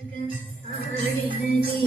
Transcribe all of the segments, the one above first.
ఆడినది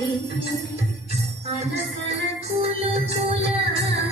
అలకల కుల కుల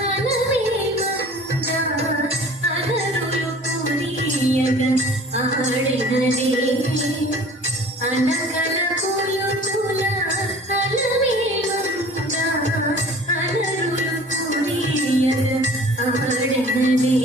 అనవేమంద అలరులు కురియగ ఆడినది అనకల కుల కుల అనవేమంద అలరులు కురియగ ఆడినది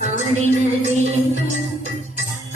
ఆడినది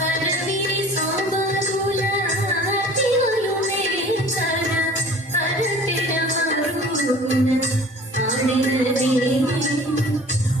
అరవిరి సోమరుల అతివలు మేచర అరతిర మరున ఆడినది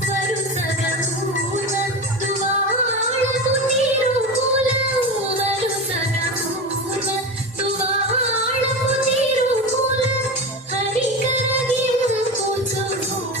వరుసగా పూల దువాళకు తిరుమల వరుసగా పూల దువాళకు తిరుమల హరికరగింపుచు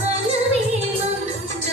అలవేమంత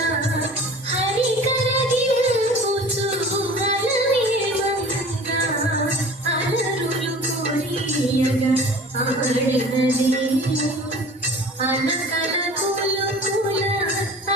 ఆడినది అలకల కుల కుల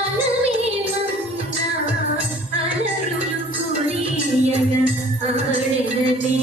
అనవేమంద అలరులు కురియగ ఆడినది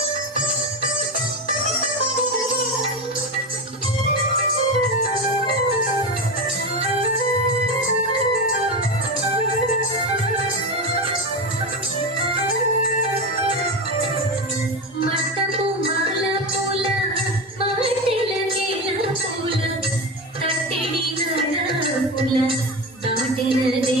దాటినది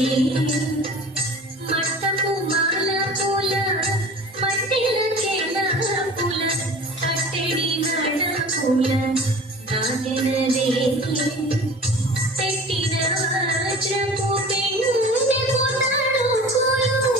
మట్టపు మాల పూల మట్టిల కేల పూల కట్టెడి నడ పూల దాటినది పెట్టిన వజ్రపు బిందె పొతడు పూలు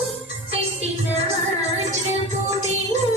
పెట్టిన వజ్రపు బిందె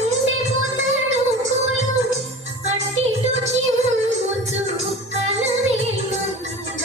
పొతడు పూలు అట్టిటు చిమ్ముచు అలవేమంద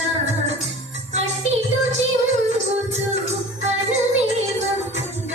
అట్టిటు చిమ్ముచు అలవేమంద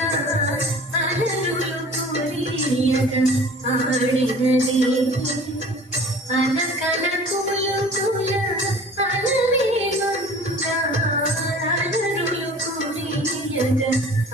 అలరులు కురియగ ఆడినది అలకల కుల కుల అనవేమంద అలరులు కురియగ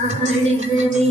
ఆడినది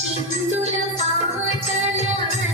చిందుల పాటల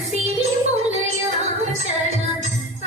సిరిములయాటల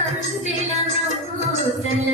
అందెల నవ్వుతల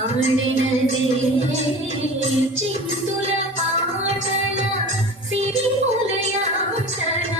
ఆడినది చిందుల పాటల సిరిములయాటల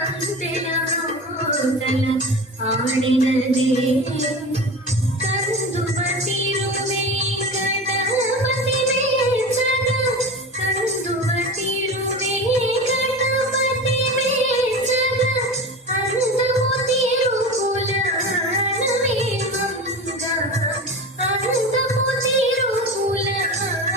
అందెల నవ్వుతల ఆడినది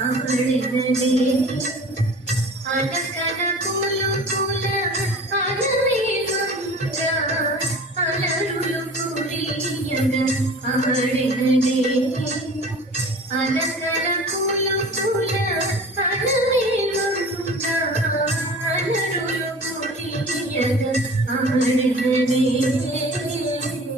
ఆడినది అలక